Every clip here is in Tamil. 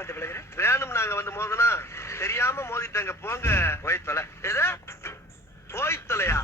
வந்து விழுகிறேன். வேணும் நாங்க வந்து மோதனா தெரியாம மோதிட்டாங்க. போங்க. போய் தொலை. எது போய் தொலையா?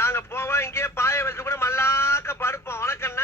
நாங்க போவோம், இங்கே பாய வச்சு கூட மல்லாக்க படுப்போம். உனக்கு என்ன?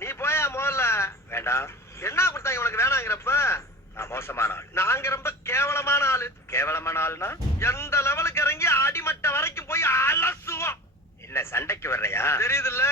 நீ போயா முதல்ல. வேண்டாம். என்ன கொடுத்தாங்க உனக்கு வேணாங்கிறப்ப? நான் மோசமான ஆள். நாங்க ரொம்ப கேவலமான ஆளு. கேவலமான ஆள்னா எந்த லெவலுக்கு இறங்கி அடிமட்ட வரைக்கும் போய் அலசுவோம். என்ன சண்டைக்கு வர்றையா? தெரியுதுல்ல,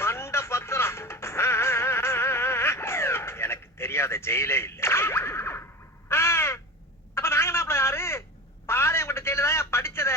மண்ட பத்திரம். எனக்கு தெரியாத ஜெயிலே இல்ல. அப்ப நாங்க என்ன யாரு? பாளையங்கோட்டை ஜெயில தான் படிச்சத.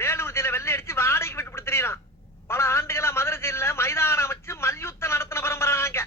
வேலூர் ஜெயில வெள்ளை அடிச்சு வாடகைக்கு விட்டு கொடுத்துறான். பல ஆண்டுகளா மதுரை ஜெயில மைதானம் வச்சு மல்யுத்தம் நடத்தின பரம்பரை நாங்க.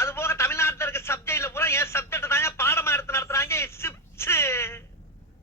அது போக தமிழ்நாட்டுல இருக்க சப்ஜெக்ட்ல பூரா என் சப்ஜெக்ட் தாங்க பாடமா எடுத்து நடத்துறாங்க.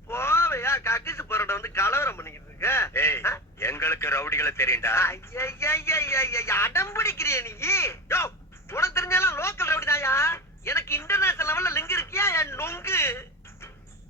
போவையா கக்கிசு போறத வந்து கலவரம் பண்ணிக்கிட்டு இருக்க? எங்களுக்கு ரவுடிகளை தெரியும்டா. அடம் பிடிக்கிறிய நீ? உனக்கு தெரிஞ்சாலும் லோக்கல் ரவுடி தாயா. எனக்கு இன்டர்நேஷனல் லெவல்ல லிங்க் இருக்கியா? என் நொங்கு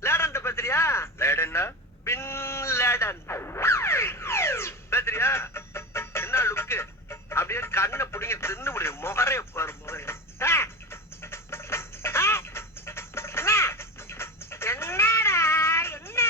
லேடன் பேசுறியா? லேடன்னா பின் லேடன் பேசுறியா? என்ன லுக்கு? அப்படியே கண்ணை புடிங்க தின்னு முடியும். முகரே பாரு, முகரே. என்னடா என்ன?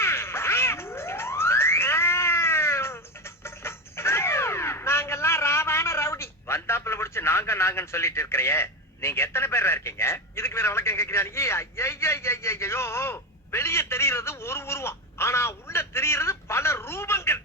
நாங்கெல்லாம் ராவான ரவுடி. வந்தாப்புல முடிச்சு நாங்கன்னு சொல்லிட்டு இருக்கிறையே, நீங்க எத்தனை பேர் இருக்கீங்க? இதுக்கு வேற வழக்கம் கேட்கிறாங்க. ஐயோ, வெளியே தெரிகிறது ஒரு உருவம், ஆனா உள்ள தெரிகிறது பல ரூபங்கள்.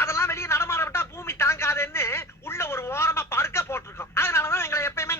அதெல்லாம் வெளியே நடமாட விட்டா பூமி தாங்காதுன்னு உள்ள ஒரு ஓரமா படுக்க போட்டிருக்கோம். அதனாலதான் எங்களை எப்பயுமே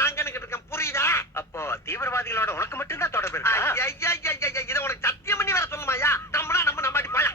நாங்கன்னு இருக்கோம். புரியுதா? அப்போ தீவிரவாதிகளோட உனக்கு மட்டும்தான் தொடர்பு இருக்கா? இதை உனக்கு சத்தியம் பண்ணி வேற சொல்லுமாயா? நம்பாட்டி போயா.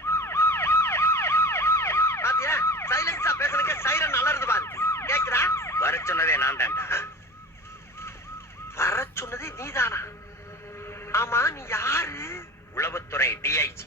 பாத்தியா, சைலன்ஸா பேசுறதுக்கே சைரன் அலறுது பாரு. கேக்குறா? வர சொன்னதே நான் தான்டா. வர சொன்னதே நீதானா? ஆமா, நீ யாரு? உளவுத்துறை டிஐஜி.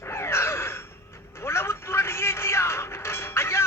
உளவுத்துறை டிஐஜியா? ஐயா,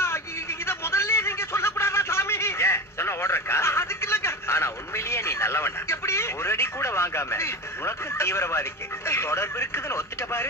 இத முதல்ல நீங்க சொல்லக்கூடாதா சாமி? ஏன் சொன்ன ஓடுறக்கா? அதுக்கு இல்லங்க. ஆனா உண்மையிலேயே நீ நல்லவன்டா. எப்படி? ஒரு அடி கூட வாங்காம உனக்கும் தீவிரவாதிக்கு தொடர்பு இருக்குதுன்னு ஒத்துட்ட பாரு.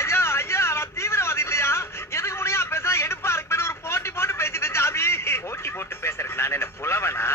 ஐயா, நான் தீவிரவாதி இல்லையா? எதுக்கு முனையா பேசுறா? எடுப்பா இருக்கு. ஒரு போட்டி போட்டு பேசிட்டு சாமி. போட்டி போட்டு பேசுறதுக்கு நான் என்ன புலவனா?